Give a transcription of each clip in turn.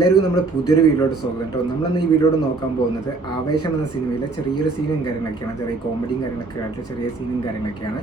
എല്ലാവർക്കും നമ്മുടെ പുതിയൊരു വീഡിയോയോട് സ്വാഗതം കേട്ടോ. നമ്മളിന്ന് ഈ വീഡിയോയോട് നോക്കാൻ പോകുന്നത് ആവേശം എന്ന സിനിമയിലെ ചെറിയൊരു സീനും കാര്യങ്ങളൊക്കെയാണ്. ചെറിയ കോമഡിയും കാര്യങ്ങളൊക്കെ ആയിട്ട് ചെറിയ സീനും കാര്യങ്ങളൊക്കെയാണ്.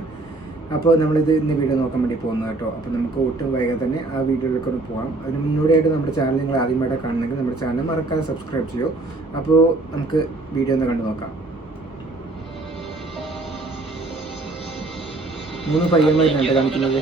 അപ്പോൾ നമ്മളിത് ഇന്ന് വീഡിയോ നോക്കാൻ വേണ്ടി പോകുന്നത് കേട്ടോ. അപ്പോൾ നമുക്ക് ഒട്ടും വൈകാതെ തന്നെ ആ വീഡിയോയിലേക്ക് ഒന്ന് പോകാം. അതിന് മുന്നോടിയായിട്ട് നമ്മുടെ ചാനൽ നിങ്ങൾ ആദ്യമായിട്ട് കാണണമെങ്കിൽ നമ്മുടെ ചാനൽ മറക്കാതെ സബ്സ്ക്രൈബ് ചെയ്യൂ. അപ്പോൾ നമുക്ക് വീഡിയോ ഒന്ന് കണ്ടു നോക്കാം. 3 പയ്യന്മാരുണ്ട് കാണിക്കുന്നത്.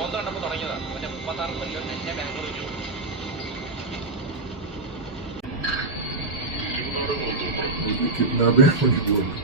കിഡ്നാപ്പിനെ വേണ്ടി പോകുന്നു.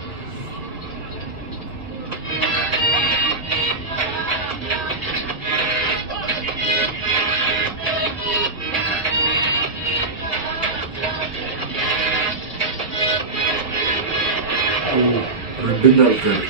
റെഡിന്റെ ആൾക്കാർ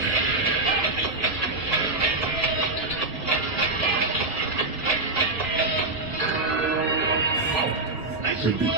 ready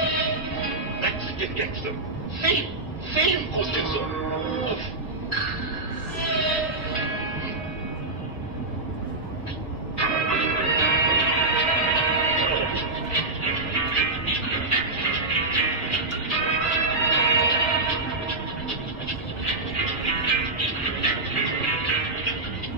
Same question, sir.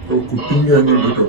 Cooking ಆಗಿರ್ಬೇಕು.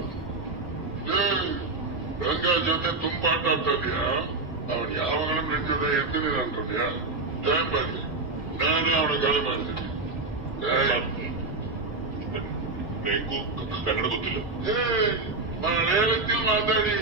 ಜೊತೆ ತುಂಬಾ ಆಟ ಆಡ್ತಿದ್ಯಾ? ಅವನು ಯಾವಾಗಲೂ ನಿನ್ ಜೊತೆ ಎತ್ತಿನ ಅಂತಿದ್ಯಾ? ಟೈಮ್ ಬಂದಿ ನಾನೇ ಅವನ ಗಾಳಿ ಮಾಡ್ತೀನಿ. ಕನ್ನಡ ಗೊತ್ತಿಲ್ಲ. മലയാളത്തിൽ മാതാടി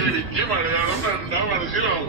എനിക്ക് മലയാളം കണ്ടാ മനസ്സിലാവും.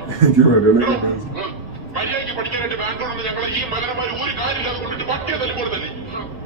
മര്യാദയ്ക്ക് പഠിക്കാനായിട്ട് ബാംഗ്ലൂരിൽ ഞങ്ങൾ ഈ മലനന്മാർ ഒരു കാര്യമില്ലാതെ കൊണ്ടിട്ട് പട്ടിയെ തല്ലിപ്പോൾ തന്നെ.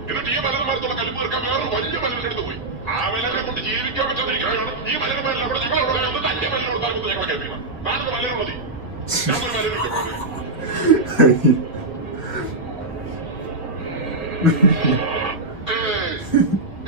എന്നിട്ട് ഈ മലനന്മാരത്തുള്ള കലിപ്പ് തീർക്കാൻ വേറെ വലിയ മലനെടുത്ത് പോയി. ആ മലനെ കൊണ്ട് ജീവിക്കാൻ പറ്റാതിരിക്കുകയാണ് ഈ മലനന്മാരെല്ലാം കൂടെ ഞങ്ങളവിടെ ഒന്ന് തന്റെ മലനോട് താഴ്ന്നത് ഞങ്ങളെ കേൾപ്പിക്കണം. നാളെ മലനം മതി. ഞാനൊരു മലനുണ്ട്.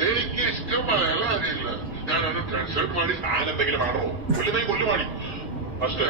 എനിക്ക് ഇഷ്ടം മലയാളം അറിയില്ല. ഞാനൊന്ന് ട്രാൻസ്ലേറ്റ് ಮಾಡಿ ഞാനെന്തെങ്കിലും ആണോ കൊല്ലുന്നേ കൊല്ലുമാടി. പക്ഷേ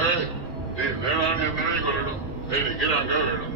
എന്തിനാണ് എന്തിനായി കൊല്ലണം? എനിക്ക് അങ്ങനെ വേണം.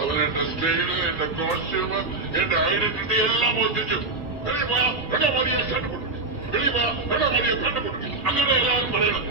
അവരെന്റെ സ്റ്റൈല്, എന്റെ കോസ്റ്റ്യൂം, എന്റെ ഐഡന്റിറ്റി എല്ലാം മോചിച്ചു. വെളിയിൽ പോയാ എന്നെ മതിയെ കണ്ടുപിടിക്കും. വെളിയിൽ പോയാ എന്നെ മതിയെ കണ്ടുപിടിക്കും. അങ്ങനെ എല്ലാവരും പറയണം.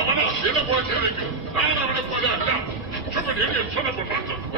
അവനെ എന്നെ പോലെ ചെയ്തേക്ക്. ഞാൻ അവനെ പോലെ അല്ല.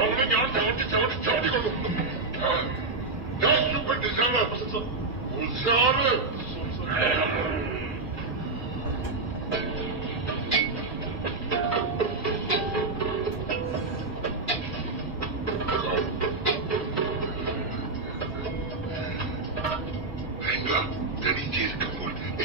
അവനെ ഞാൻ ചവിട്ടിക്കൊണ്ടു. ഞാൻ ചുപ്പിട്ടില്ല. ഉഷാറ്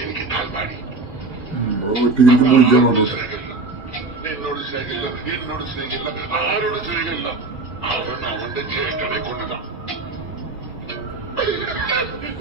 എനിക്ക് താൽപ്പാടി എന്നോട് സ്നേഹില്ല, എന്നോട് സ്നേഹില്ല, ആരോട് സ്നേഹില്ല. അവൻ അവന്റെ ചേട്ടനെ കൊണ്ടതാ.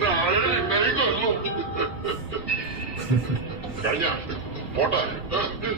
നാളെ എന്നെ കൊല്ലു. കഴിഞ്ഞ പോട്ടെ.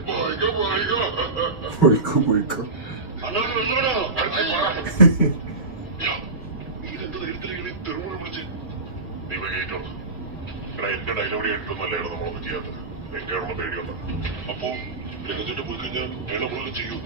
പോയിക്കോ അങ്ങനെ വെല്ലുവിടോ. നീരെന്ത് ധൈര്യത്തിലേക്ക് തെരുവുകൾ വിളിച്ച് നീ വൈകിട്ടുണ്ട്. എടാ എന്റെ ഡയലോഗ് കേട്ടിട്ടൊന്നല്ലായിരുന്നു നമ്മളൊന്നും ചെയ്യാത്തത്. എനിക്കാണുള്ള പേടിയുണ്ട്. അപ്പോ രംഗത്തിട്ട് പോയി കഴിഞ്ഞാൽ വേണ പോലെ ചെയ്യൂ.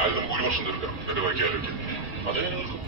അത് നമുക്ക് 1 വർഷം തീർക്കാം. എന്റെ ബാക്കി ആലോചിക്കും. അതേ നിൽക്കും.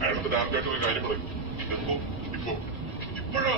അയാളത്തെ ഡാർക്കായിട്ട് ഒരു കാര്യം പറയും. ഇപ്പോഴാ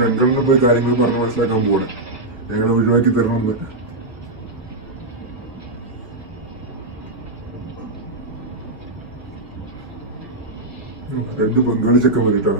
രംഗങ്ങളിൽ പോയി കാര്യങ്ങൾ പറഞ്ഞ് മനസ്സിലാക്കാൻ പോണേ. എങ്ങനെ ഒഴിവാക്കി തരണമെന്ന്. രണ്ട് ബംഗാളി ചെക്കന്മാർ കേട്ടാ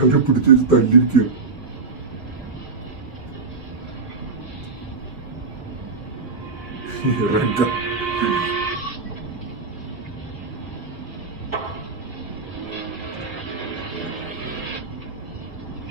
അവരെ പിടിച്ചു വെച്ച് തല്ലിരിക്കുക. രംഗം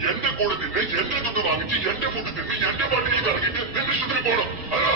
എന്റെ കൂടെ നിന്ന് എന്റെ തൊട്ട് വാങ്ങിച്ച് എന്റെ കൂടെ നിന്ന് എന്റെ പള്ളിയിൽ ഇറങ്ങിയിട്ട് നിന്റെ ഇഷ്ടത്തിന് പോകണം. അതാ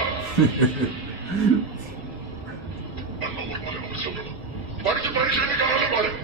പഠിച്ച് പരീക്ഷയ്ക്ക് കാണാൻ പാടും.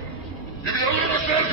ഇത് എല്ലാം മക്കളും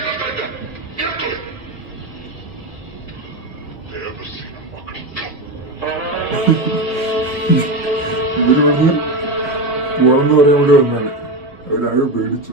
ഇവര് വന്ന് പോണെന്ന് പറയാൻ വേണ്ടി വന്നാണ്. അവരാകെ പേടിച്ചു.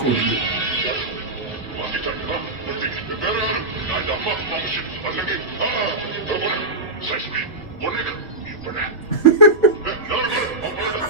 കൊല്ലും.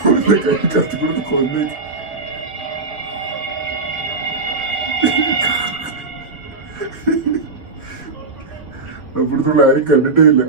അല്ലെങ്കിൽ കത്തി കൊടുത്ത് ഒന്ന് അപ്പുറത്തുള്ള ആരും കണ്ടിട്ടേ ഇല്ല.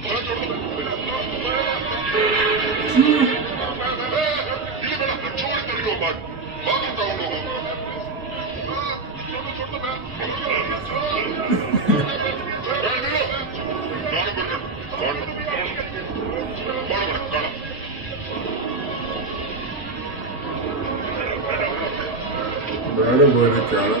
വേറെ പോലെ കാണാം.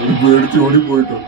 ഒരു പേടിച്ച് ഓടിപ്പോയിട്ടോ.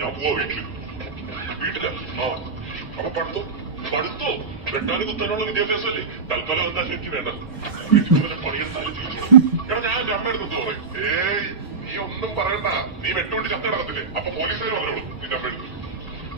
ഞാൻ പോവാ വീട്ടിലാ. അപ്പൊ പഠിത്തോ വെട്ടാനും കുത്താനുള്ള വിദ്യാഭ്യാസമല്ലേ? തൽക്കാലം എന്താ എനിക്ക് വേണ്ട. പണിയെടുത്താലും എടാ ഞാൻ എന്റെ അമ്മയുടെ അടുത്ത് പറയും, ഏയ് നീ ഒന്നും പറയണ്ട, നീ വെട്ടുകൊണ്ട് ചത്ത നടത്തില്ലേ, അപ്പൊ പോലീസുകാർ പറഞ്ഞോളൂ നിന്റെ അമ്മ എടുത്ത്.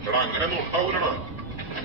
എടാ അങ്ങനെയൊന്നും ഉണ്ടാവൂലടാ,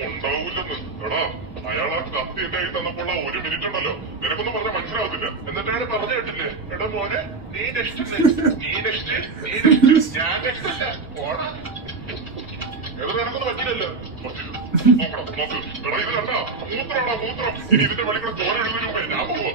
ഉണ്ടാവൂലെന്ന്. എടാ അയാളാ കത്തി എന്റെ കയ്യിൽ തന്നപ്പോൾ ഒരു മിനിറ്റ് ഉണ്ടല്ലോ, നിനക്കൊന്നും പറഞ്ഞാൽ മനസ്സിലാവത്തില്ല. എന്നിട്ട് അയാൾ പറഞ്ഞു കേട്ടില്ലേ, എടാ മോനെ നീ നെക്സ്റ്റ് ഞാൻ നെക്സ്റ്റ് പോടാ. എടാ നിനക്കൊന്നും പറ്റില്ലല്ലോ. നോക്കണം നോക്ക്. എടാ ഇത് കണ്ടാ മൂത്രമാണോ മൂത്രം. ഇനി ഇതിന്റെ വഴികളെ ചോര എഴുതുന്നതിന് മുമ്പേ ഞാൻ പോവാ.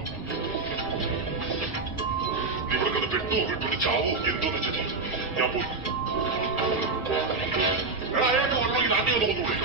നിങ്ങൾക്കത് പെട്ടോ വിട്ടോണ്ട് ചാവോ എന്തോന്ന് വെച്ചാൽ ഞാൻ പോയി. എടാ അയാൾക്ക് വരണമെങ്കിൽ നാട്ടിൽ നോക്കൂടെ.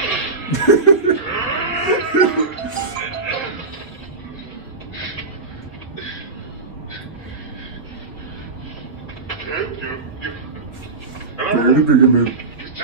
പേടിപ്പിക്കുന്നത്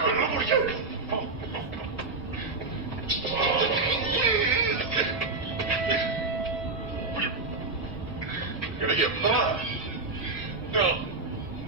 വെള്ളം കുടിക്കാൻ എന്താ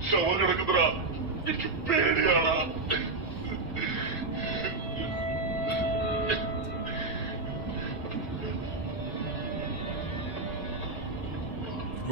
ശവം കിടക്കുന്നതാ, എനിക്ക് പേടിയാണ്.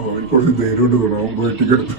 അവൻ കുറച്ച് ധൈര്യമുണ്ട് തോന്നുന്നു. അവൻ പോയിട്ടിക്കെടുത്തു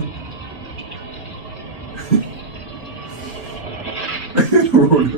ഓടി.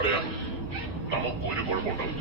പറയാം നമുക്കൊരു കുഴപ്പമുണ്ടാവും.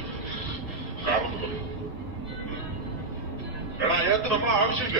കാരണം എടാ അയാൾക്ക് നമ്മളെ ആവശ്യമില്ല.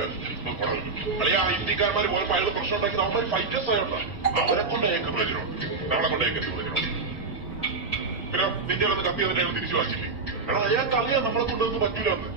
അല്ലെ ആ ഇന്ത്യക്കാരന്മാർ പോയപ്പോ അയാൾ പ്രശ്നം ഉണ്ടാക്കി നമ്മളെ ഫൈറ്റേഴ്സ് ആയോണ്ട അവരെ കൊണ്ട് അയക്ക് പ്രയോജനമുണ്ട്, നമ്മളെ കൊണ്ട് അയക്കുന്ന പ്രയോജനമുണ്ട്. പിന്നെ നിന്റെ ഒന്ന് കപ്പി അതിനെ തിരിച്ചു വാങ്ങിച്ചില്ലേ. എടാ അയാൾക്ക് അറിയാം നമ്മളെ കൊണ്ടൊന്നും പറ്റൂല എന്ന്.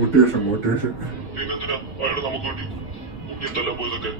മോട്ടിവേഷൻ പിന്നെന്തിനാ അയാൾ നമുക്ക് വേണ്ടി കുട്ടി എന്തെല്ലാം പോയതൊക്കെ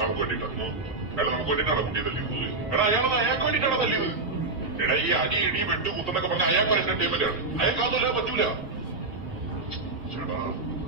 നമുക്ക് വേണ്ടിയിട്ടാണ്. എടാ നമുക്ക് വേണ്ടിയിട്ടാണ് കുട്ടിയെ തല്ലിയത്. എടാ അയാളത് അയാൾക്ക് വേണ്ടിയിട്ടാണ് തല്ലിയത്. എടാ ഈ അടി ഇടി വെട്ട് കുത്തെന്നൊക്കെ പറഞ്ഞാൽ അയാൾക്ക് എന്റർടൈൻമെന്റാണ്. അയാൾക്ക് അതൊന്നും പറ്റൂല.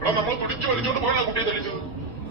എടാ നമ്മൾ പിടിച്ചു വലിച്ചോണ്ട് പോയാ കുട്ടിയെ തല്ലിച്ചത്.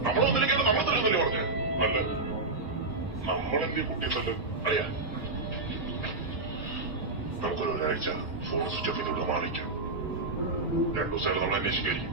നമ്മളൊന്നിലേക്കാണ് നമ്മൾ തല്ലുന്നല്ലേ പറഞ്ഞത്. അല്ല നമ്മളെന്തേ കുട്ടിയെ തല്ലും. അറിയാ നമുക്കൊരാഴ്ച ഫോൺ സ്വിച്ച് ഓഫ് ചെയ്തോട് മാറിക്കാം. 2 ദിവസമായിട്ട് നമ്മൾ അന്വേഷിക്കായിരിക്കും.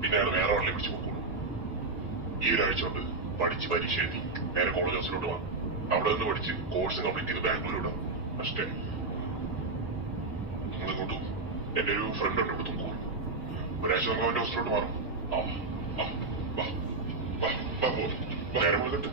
പിന്നെ അയാൾ വേറെ ആളിനെ പിടിച്ചു പോക്കുള്ളൂ. ഈ ഒരാഴ്ച കൊണ്ട് പഠിച്ച് പരീക്ഷ എഴുതി നേരെ കോളേജ് ഹൗസിലോട്ട് വാ. അവിടെ നിന്ന് പഠിച്ച് കോഴ്സ് കംപ്ലീറ്റ് ചെയ്ത് ബാംഗ്ലൂരിടാം. അಷ್ಟേ. നിങ്ങളിങ്ങോട്ട് എന്റെ ഒരു ഫ്രണ്ട് ഉണ്ട് ഇവിടെ തുമ്പൂർ. ഒരാഴ്ച നമ്മൾ അവന്റെ ഹോസ്റ്റലോട്ട് മാറും. നേരെ കൊടുത്തിട്ട്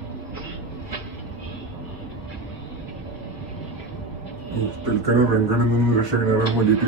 തൽക്കാലം റംഗണിൽ നിന്ന് രക്ഷ നേടാൻ വേണ്ടിയിട്ട്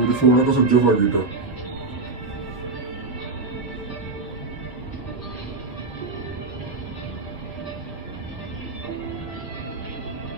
ഒരു ഫോണൊക്കെ സ്വിച്ച് ഓഫ് ആക്കിട്ടോ.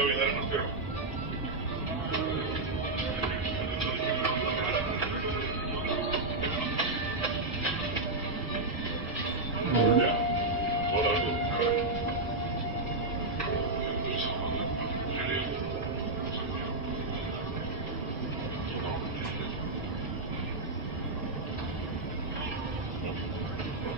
ഞാൻ വൈകുന്നേരം മനസ്സിലാവും.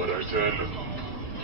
ഒരാഴ്ചയായല്ലോ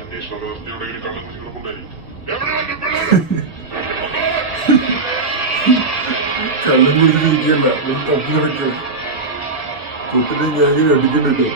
അന്വേഷണ വ്യവസ്ഥയുടെ കള്ളം കുടിക്കണമുണ്ടായിരിക്കും. കള്ളം കുടിച്ചിരിക്കല്ല ഒരു തപ്പി കിടക്കുക കുട്ടിനെ ഞാൻ ഇങ്ങനെ അടിക്കണ്ടല്ലോ.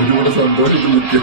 ഒരുപാട് സന്തോഷത്തിൽ നിൽക്കുക.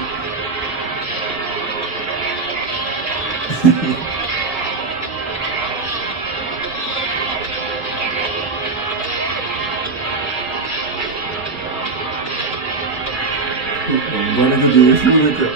ഒമ്പാലേക്ക് ദേഷ്യം നിൽക്കുക.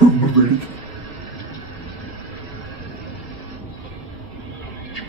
അമ്മ പേടിക്കും.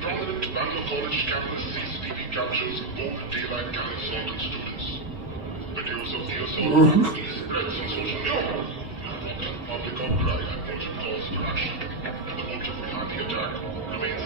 Prominent Bangalore College campus CCTV captures both daylight gang assaulted students. Videos of the assault rapidly spreads on social media. Public outcry and motive calls for action. The motive behind the attack remains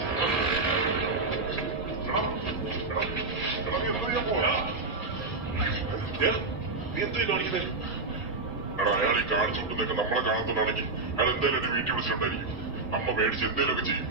അയാൾ ഈ കാണിച്ചുകൊണ്ടൊക്കെ നമ്മളെ കാണുന്നുണ്ടാണെങ്കിൽ അയാൾ എന്തായാലും എന്റെ വീട്ടിൽ വിളിച്ചിട്ടുണ്ടായിരിക്കും. അമ്മ മേടിച്ച് എന്തേലൊക്കെ ചെയ്യും.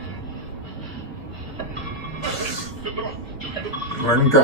റങ്ക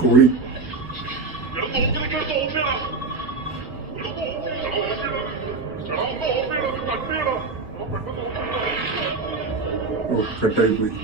കോഴി കട്ടായി പോയി.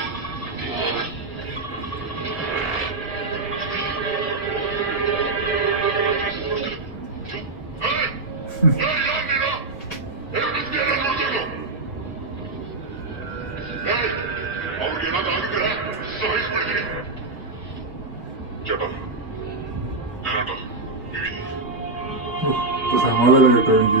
സമാധാനം കേട്ടോ എനിക്ക്.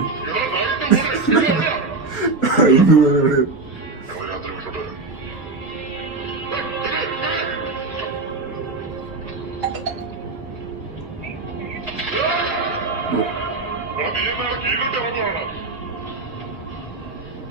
എവിടെ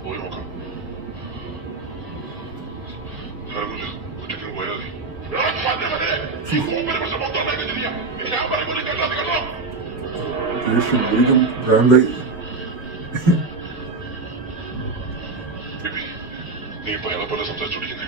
പോയി നോക്കാം. ഒറ്റയ്ക്ക് പോയാൽ ദേഷ്യം വീണ്ടും ഭ്രാന്തായി. നീ ഇപ്പൊ അയാളെ പോലെ സംസാരിച്ചോണ്ടിരിക്കുന്നേ.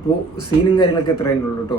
അപ്പോൾ സീനും കാര്യങ്ങളൊക്കെ എത്രയും ഉള്ളൂ കേട്ടോ.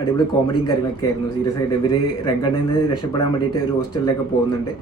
അടിപൊളി കോമഡിയും കാര്യങ്ങളൊക്കെ ആയിരുന്നു. സീരിയസ് ആയിട്ട് ഇവർ രംഗണ്ണയിൽ നിന്ന് രക്ഷപ്പെടാൻ വേണ്ടിയിട്ട് ഒരു ഹോസ്റ്റലിലൊക്കെ പോകുന്നുണ്ട്.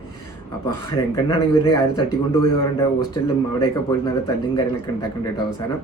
അപ്പോൾ രംഗണ്ണാണെങ്കിൽ ഇവർ ആരും തട്ടിക്കൊണ്ടുപോയി അവരുടെ ഹോസ്റ്റലിലും അവിടെയൊക്കെ പോയി നല്ല തല്ലും കാര്യങ്ങളൊക്കെ ഉണ്ടാക്കുന്നുണ്ട് കേട്ടോ. അവസാനം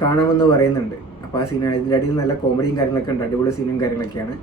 കാണാമെന്ന് പറയുന്നുണ്ട്. അപ്പോൾ ആ സീനാണ്. ഇതിൻ്റെ അടിയിൽ നല്ല കോമഡിയും കാര്യങ്ങളൊക്കെ ഉണ്ട്. അടിപൊളി സീനും കാര്യങ്ങളൊക്കെയാണ്.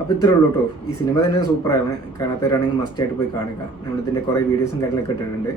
അപ്പോൾ ഇത്രേ ഉള്ളൂ കേട്ടോ. ഈ സിനിമ തന്നെ സൂപ്പറാണ്. കാണാത്തവരാണെങ്കിൽ മസ്റ്റായിട്ട് പോയി കാണുക. നമ്മളിതിൻ്റെ കുറേ വീഡിയോസും കാര്യങ്ങളൊക്കെ ഇട്ടിട്ടുണ്ട്.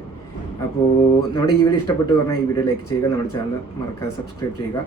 അപ്പോൾ നമ്മുടെ ഈ വീഡിയോ ഇഷ്ടപ്പെട്ട് പറഞ്ഞാൽ ഈ വീഡിയോ ലൈക്ക് ചെയ്യുക. നമ്മുടെ ചാനൽ മറക്കാതെ സബ്സ്ക്രൈബ് ചെയ്യുക.